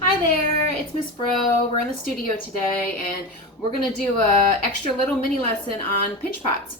Hi there, it's Miss Bro. We're in the studio today and we're going to do a extra little mini lesson on pinch pots.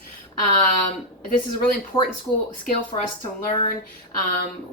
This is a really important skill for us to learn.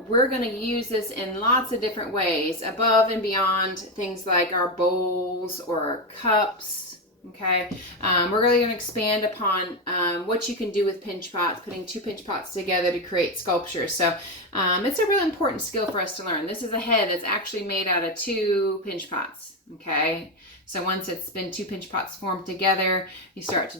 We're going to use this in lots of different ways, above and beyond things like our bowls or our cups. Okay, we're really going to expand upon what you can do with pinch pots, putting two pinch pots together to create sculptures. So it's a really important skill for us to learn. This is a head that's actually made out of two pinch pots. Okay, so once it's been two pinch pots formed together, you start to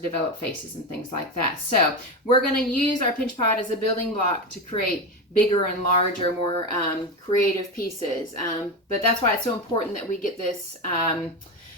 develop faces and things like that. So we're going to use our pinch pot as a building block to create bigger and larger, more creative pieces. But that's why it's so important that we get this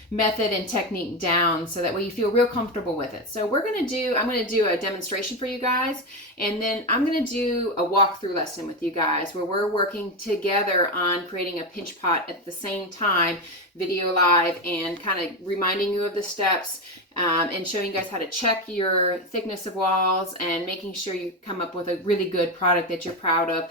method and technique down so that way you feel real comfortable with it. So I'm going to do a demonstration for you guys, and then I'm going to do a walkthrough lesson with you guys where we're working together on creating a pinch pot at the same time, video live, and kind of reminding you of the steps and showing you guys how to check your thickness of walls and making sure you come up with a really good product that you're proud of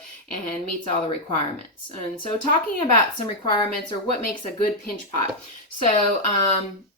and meets all the requirements. And so talking about some requirements or what makes a good pinch pot. So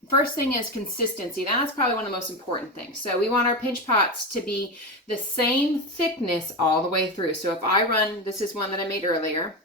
first thing is consistency. That's probably one of the most important things. So we want our pinch pots to be the same thickness all the way through. So if I run, this is one that I made earlier.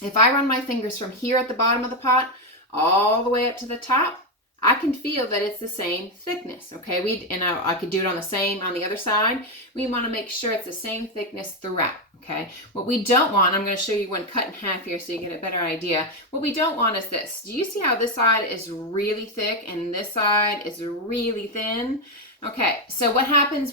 If I run my fingers from here at the bottom of the pot all the way up to the top, I can feel that it's the same thickness. Okay, I could do it on the other side. We want to make sure it's the same thickness throughout. Okay, what we don't want, I'm going to show you one cut in half here so you get a better idea. What we don't want is this. Do you see how this side is really thick and this side is really thin? Okay, so what happens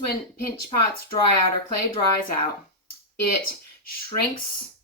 when pinch pots dry out or clay dries out? It shrinks.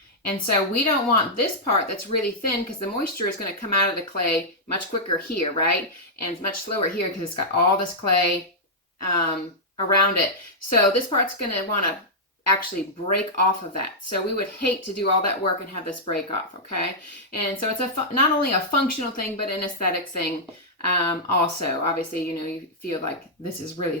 And so we don't want this part that's really thin, because the moisture is going to come out of the clay much quicker here, right? And much slower here because it's got all this clay around it. So this part's going to want to actually break off of that. So we would hate to do all that work and have this break off, okay? And so it's not only a functional thing, but an aesthetic thing also. Obviously, you feel like this is really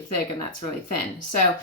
thick and that's really thin. So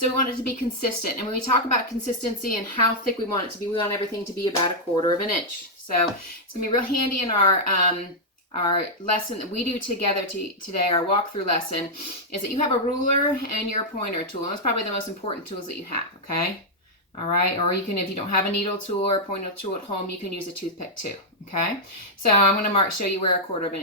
we want it to be consistent. And when we talk about consistency and how thick we want it to be, we want everything to be about 1/4 of an inch. So it's gonna be real handy in our lesson that we do together today, our walkthrough lesson, is that you have a ruler and your pointer tool. And that's probably the most important tools that you have, okay? All right, or you can, if you don't have a needle tool or a pointer tool at home, you can use a toothpick too, okay? So I'm gonna show you where 1/4 of an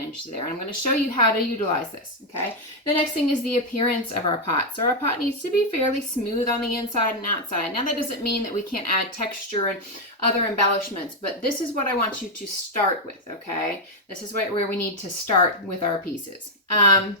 inch is there. And I'm gonna show you how to utilize this, okay? The next thing is the appearance of our pot. So our pot needs to be fairly smooth on the inside and outside. Now that doesn't mean that we can't add texture and other embellishments, but this is what I want you to start with, okay? This is where we need to start with our pieces. And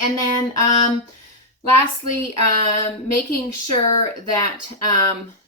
then, lastly, making sure that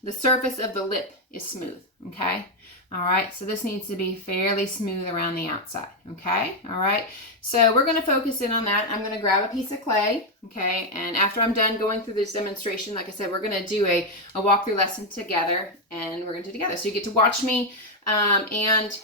the surface of the lip is smooth, okay? All right, so this needs to be fairly smooth around the outside, okay? All right, so we're gonna focus in on that. I'm gonna grab a piece of clay, okay? And after I'm done going through this demonstration, like I said, we're gonna do a walkthrough lesson together, and we're gonna do it together. So you get to watch me, and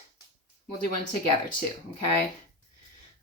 we'll do one together too, okay?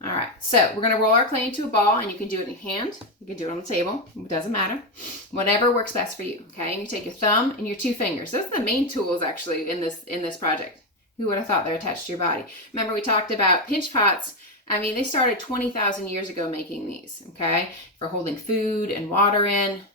All right, so we're gonna roll our clay into a ball, and you can do it in your hand, you can do it on the table, it doesn't matter. Whatever works best for you, okay? And you take your thumb and your 2 fingers. Those are the main tools actually in this project. Who would have thought they're attached to your body? Remember we talked about pinch pots. I mean, they started 20,000 years ago making these, okay? For holding food and water in.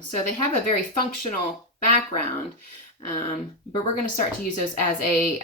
So they have a very functional background, but we're gonna start to use those as a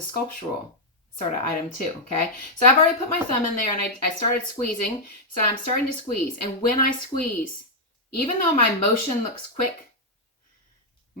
sculptural sort of item too, okay? So I've already put my thumb in there and I started squeezing. So I'm starting to squeeze. And when I squeeze, even though my motion looks quick,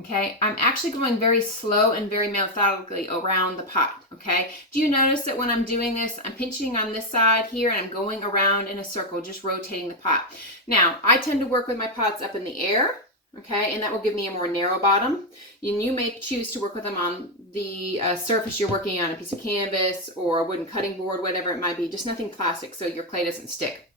okay, I'm actually going very slow and very methodically around the pot, okay? Do you notice that when I'm doing this, I'm pinching on this side here and I'm going around in a circle, just rotating the pot. Now, I tend to work with my pots up in the air, okay, and that will give me a more narrow bottom. And you may choose to work with them on the surface you're working on, a piece of canvas or a wooden cutting board, whatever it might be, just nothing plastic so your clay doesn't stick.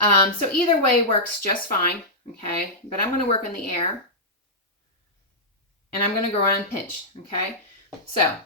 So either way works just fine, okay, but I'm gonna work in the air and I'm gonna go around and pinch, okay? So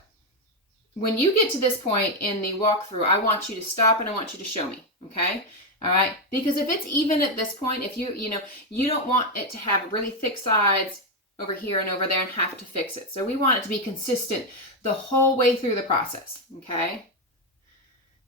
when you get to this point in the walkthrough, I want you to stop and I want you to show me, okay? All right, because if it's even at this point, if you don't want it to have really thick sides over here and over there and have to fix it. So we want it to be consistent the whole way through the process, okay?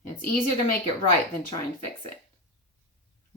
And it's easier to make it right than try and fix it.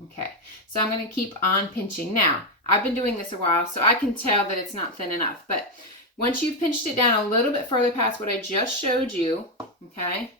Okay, so I'm going to keep on pinching. Now, I've been doing this a while, so I can tell that it's not thin enough. But once you've pinched it down a little bit further past what I just showed you, okay,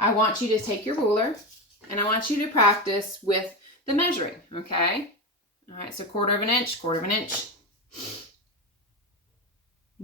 I want you to take your ruler and I want you to practice with the measuring, okay? All right, so 1/4 of an inch, 1/4 of an inch.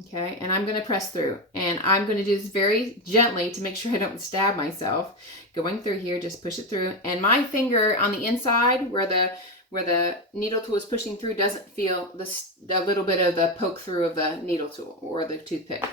Okay, and I'm going to press through, and I'm going to do this very gently to make sure I don't stab myself. Going through here, just push it through, and my finger on the inside where the needle tool is pushing through doesn't feel the little bit of the poke through of the needle tool or the toothpick.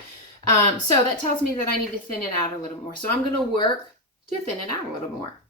So that tells me that I need to thin it out a little more. So I'm going to work to thin it out a little more.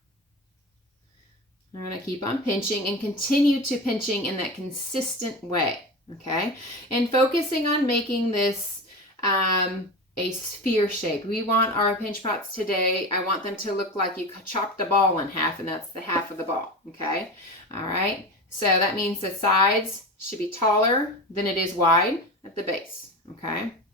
I'm going to keep on pinching and continue to pinching in that consistent way. Okay, and focusing on making this a sphere shape. We want our pinch pots today, I want them to look like you chopped a ball in half, and that's the half of the ball. Okay, all right, so that means the sides should be taller than it is wide at the base. Okay,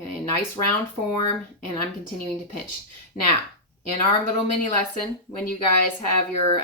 a nice round form, and I'm continuing to pinch. Now, in our little mini lesson, when you guys have your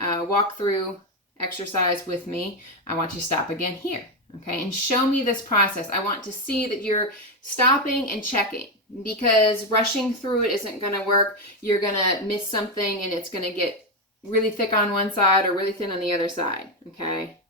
walkthrough exercise with me, I want you to stop again here, okay, and show me this process. I want to see that you're stopping and checking, because rushing through it isn't going to work. You're going to miss something, and it's going to get really thick on one side or really thin on the other side, okay?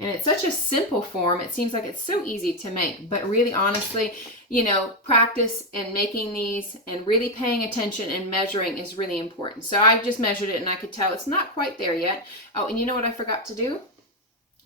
And it's such a simple form. It seems like it's so easy to make, but really honestly, you know, practice and making these and really paying attention and measuring is really important. So I just measured it and I could tell it's not quite there yet. Oh, and you know what I forgot to do?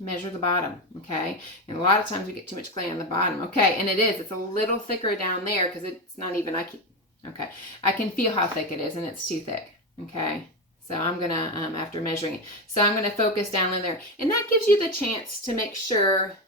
Measure the bottom, okay? And a lot of times we get too much clay on the bottom, okay? And it's a little thicker down there because it's not even, okay. I can feel how thick it is, and it's too thick, okay? So I'm gonna, after measuring it, so I'm gonna focus down in there. And that gives you the chance to make sure,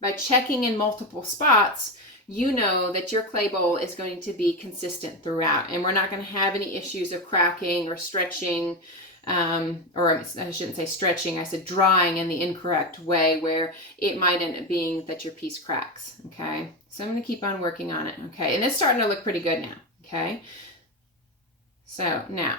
by checking in multiple spots, you know that your clay bowl is going to be consistent throughout. And we're not gonna have any issues of cracking or stretching, or I shouldn't say stretching, I said drying in the incorrect way, where it might end up being that your piece cracks, okay? So I'm gonna keep on working on it, okay? And it's starting to look pretty good now, okay? So now,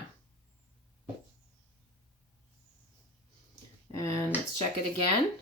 and let's check it again.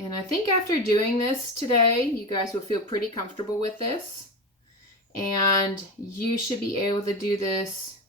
And I think after doing this today, you guys will feel pretty comfortable with this. And you should be able to do this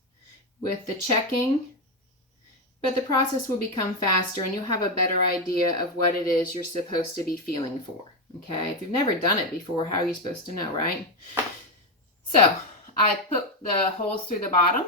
with the checking, but the process will become faster and you'll have a better idea of what it is you're supposed to be feeling for. Okay, if you've never done it before, how are you supposed to know, right? So I put the holes through the bottom.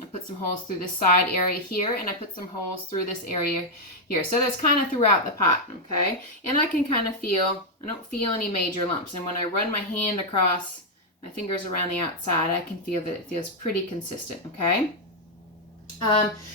I put some holes through this side area here, and I put some holes through this area here. So that's kind of throughout the pot, okay? And I can kind of feel, I don't feel any major lumps. And when I run my hand across my fingers around the outside, I can feel that it feels pretty consistent, okay?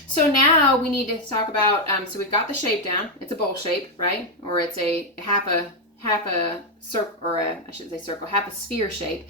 So now we need to talk about, so we've got the shape down. It's a bowl shape, right? Or it's a half a circle, or I shouldn't say circle, half a sphere shape.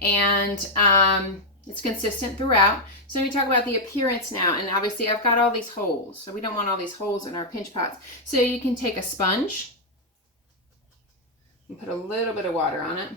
And it's consistent throughout. So we talk about the appearance now, and obviously I've got all these holes, so we don't want all these holes in our pinch pots. So you can take a sponge and put a little bit of water on it,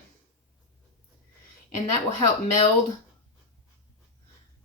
and that will help meld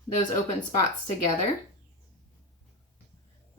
those open spots together.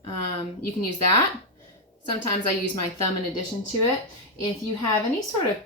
You can use that. Sometimes I use my thumb in addition to it. If you have any sort of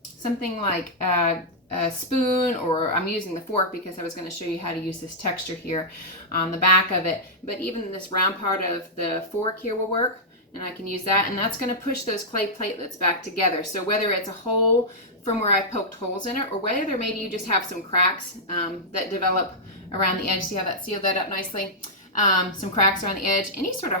something like a spoon, or I'm using the fork because I was going to show you how to use this texture here on the back of it, but even this round part of the fork here will work, and I can use that, and that's going to push those clay platelets back together. So whether it's a hole from where I poked holes in it, or whether maybe you just have some cracks that develop around the edge, see how that sealed that up nicely? Some cracks around the edge, any sort of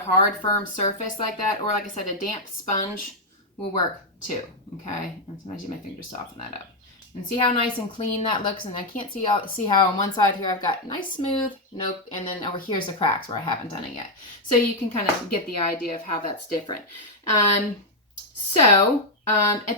hard firm surface like that, or like I said, a damp sponge will work too, okay? And sometimes use my finger to soften that up. And see how nice and clean that looks. And I can't see how on one side here I've got nice smooth, nope, and then over here's the cracks where I haven't done it yet. So you can kind of get the idea of how that's different. At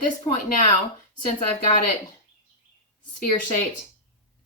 this point now, since I've got it sphere shaped,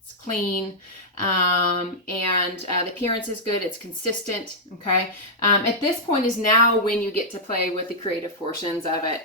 it's clean, and the appearance is good, it's consistent, okay? At this point is now when you get to play with the creative portions of it,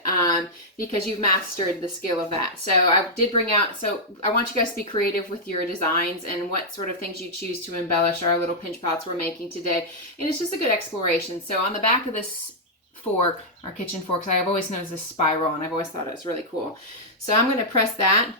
because you've mastered the skill of that. So I did bring out, so I want you guys to be creative with your designs and what sort of things you choose to embellish our little pinch pots we're making today. And it's just a good exploration. So on the back of this fork, our kitchen forks, I've always noticed this spiral and I've always thought it was really cool. So I'm going to press that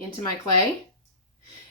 into my clay.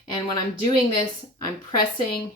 And when I'm doing this, I'm pressing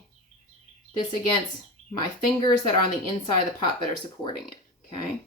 this against my fingers that are on the inside of the pot that are supporting it, okay?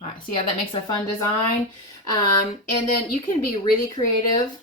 All right, see how that makes a fun design? And then you can be really creative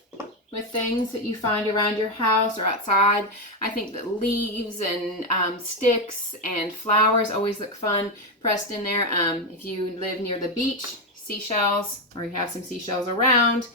with things that you find around your house or outside. I think that leaves and sticks and flowers always look fun pressed in there. If you live near the beach, seashells, or you have some seashells around,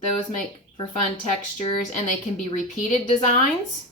those make for fun textures, and they can be repeated designs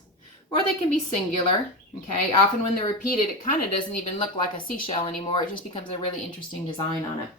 or they can be singular, okay? Often when they're repeated, it kind of doesn't even look like a seashell anymore. It just becomes a really interesting design on it.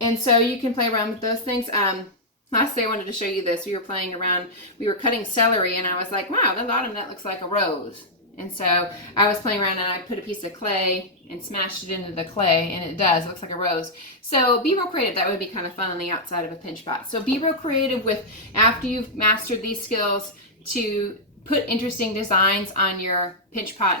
And so you can play around with those things. Last day I wanted to show you this. We were playing around, we were cutting celery, and I was like, wow, the bottom of that looks like a rose. And so I was playing around and I put a piece of clay and smashed it into the clay, and it does, it looks like a rose. So be real creative. That would be kind of fun on the outside of a pinch pot. So be real creative with, after you've mastered these skills, to put interesting designs on your pinch pot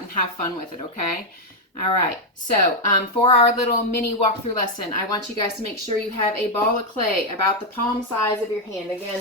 and have fun with it, okay? All right, so for our little mini walkthrough lesson, I want you guys to make sure you have a ball of clay about the palm size of your hand. Again,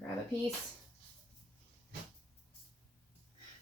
grab a piece.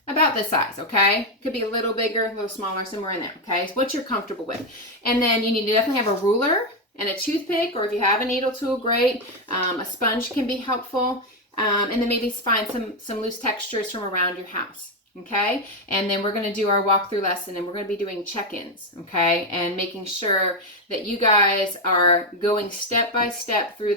About this size, okay? Could be a little bigger, a little smaller, somewhere in there, okay? It's what you're comfortable with. And then you need to definitely have a ruler and a toothpick, or if you have a needle tool, great. A sponge can be helpful. And then maybe find some loose textures from around your house, okay? And then we're gonna do our walkthrough lesson, and we're gonna be doing check-ins, okay? And making sure that you guys are going step by step through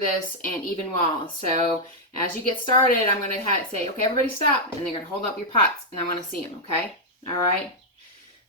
this and even while. So as you get started, I'm gonna say, okay, everybody stop, and they're gonna hold up your pots, and I wanna see them, okay? All right?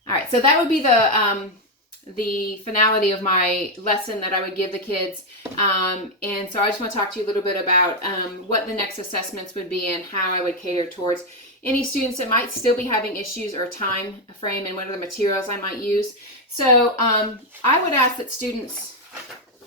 All right, so that would be the finality of my lesson that I would give the kids. And so I just want to talk to you a little bit about what the next assessments would be and how I would cater towards any students that might still be having issues or time frame, and what other materials I might use. So I would ask that students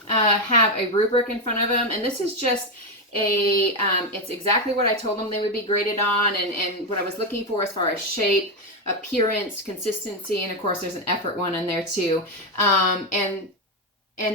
have a rubric in front of them, and this is just it's exactly what I told them they would be graded on, and what I was looking for as far as shape, appearance, consistency, and of course there's an effort one in there too. And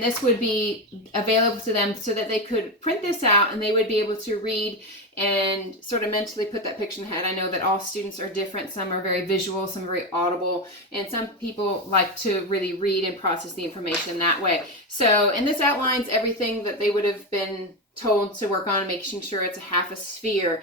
this would be available to them so that they could print this out and they would be able to read and sort of mentally put that picture in the head. I know that all students are different. Some are very visual, some are very audible, and some people like to really read and process the information that way. So, and this outlines everything that they would have been told to work on, making sure it's a half a sphere,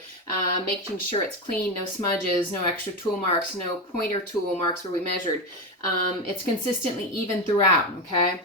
making sure it's clean, no smudges, no extra tool marks, no pointer tool marks where we measured. It's consistently even throughout, okay?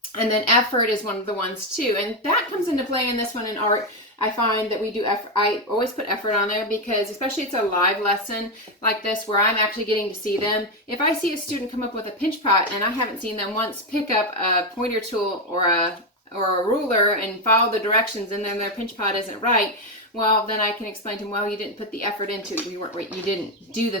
And then effort is one of the ones too. And that comes into play in this one in art. I find that we do effort. I always put effort on there because especially it's a live lesson like this where I'm actually getting to see them. If I see a student come up with a pinch pot and I haven't seen them once pick up a pointer tool or a ruler and follow the directions, and then their pinch pot isn't right, well, then I can explain to them, well, you didn't put the effort into it. You didn't do the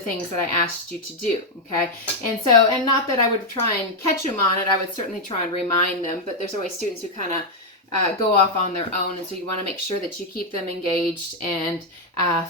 things that I asked you to do, okay? And so, and not that I would try and catch them on it, I would certainly try and remind them, but there's always students who kind of go off on their own, and so you want to make sure that you keep them engaged and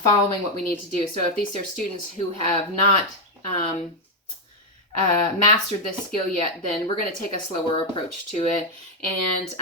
following what we need to do. So if these are students who have not mastered this skill yet, then we're going to take a slower approach to it. And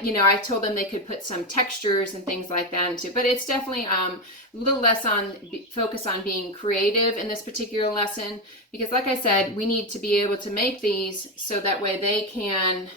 you know, I told them they could put some textures and things like that into, but it's definitely a little less on focus on being creative in this particular lesson, because like I said, we need to be able to make these so that way they can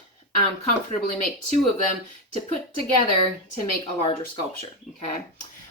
comfortably make two of them to put together to make a larger sculpture, okay?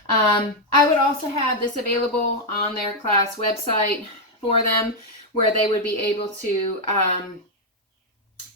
I would also have this available on their class website for them, where they would be able to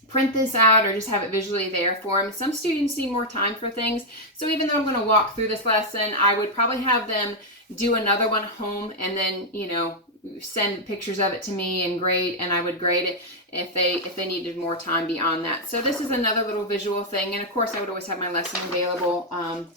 print this out or just have it visually there for them. Some students need more time for things, so even though I'm going to walk through this lesson, I would probably have them do another one home and then, you know, send pictures of it to me and grade, and I would grade it if they needed more time beyond that. So this is another little visual thing, and of course I would always have my lesson available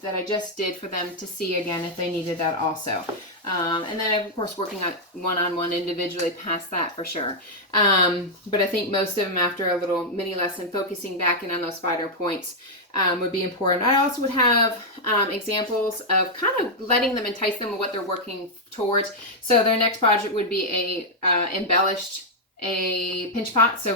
that I just did for them to see again if they needed that also. And then I'm of course working on one-on-one individually past that for sure. But I think most of them, after a little mini lesson focusing back in on those finer points, would be important. I also would have examples of kind of letting them entice them with what they're working towards. So their next project would be embellished a pinch pot. So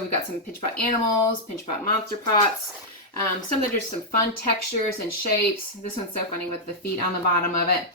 we've got some pinch pot animals, pinch pot monster pots. Some that are just some fun textures and shapes. This one's so funny with the feet on the bottom of it.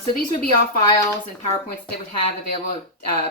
So these would be all files and PowerPoints that they would have available,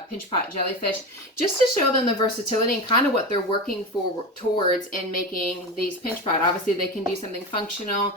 pinch pot jellyfish, just to show them the versatility and kind of what they're working towards in making these pinch pot. Obviously they can do something functional.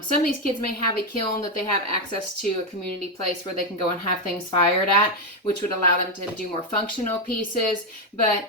Some of these kids may have a kiln that they have access to, a community place where they can go and have things fired at, which would allow them to do more functional pieces. But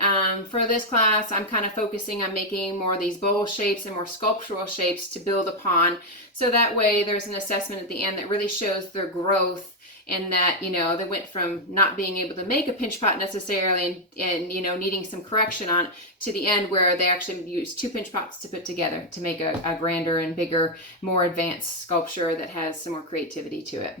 for this class, I'm kind of focusing on making more of these bowl shapes and more sculptural shapes to build upon. So that way there's an assessment at the end that really shows their growth, and that, you know, they went from not being able to make a pinch pot necessarily and you know, needing some correction on, to the end where they actually used 2 pinch pots to put together to make a grander and bigger, more advanced sculpture that has some more creativity to it.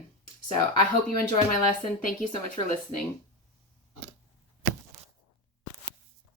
So I hope you enjoyed my lesson. Thank you so much for listening.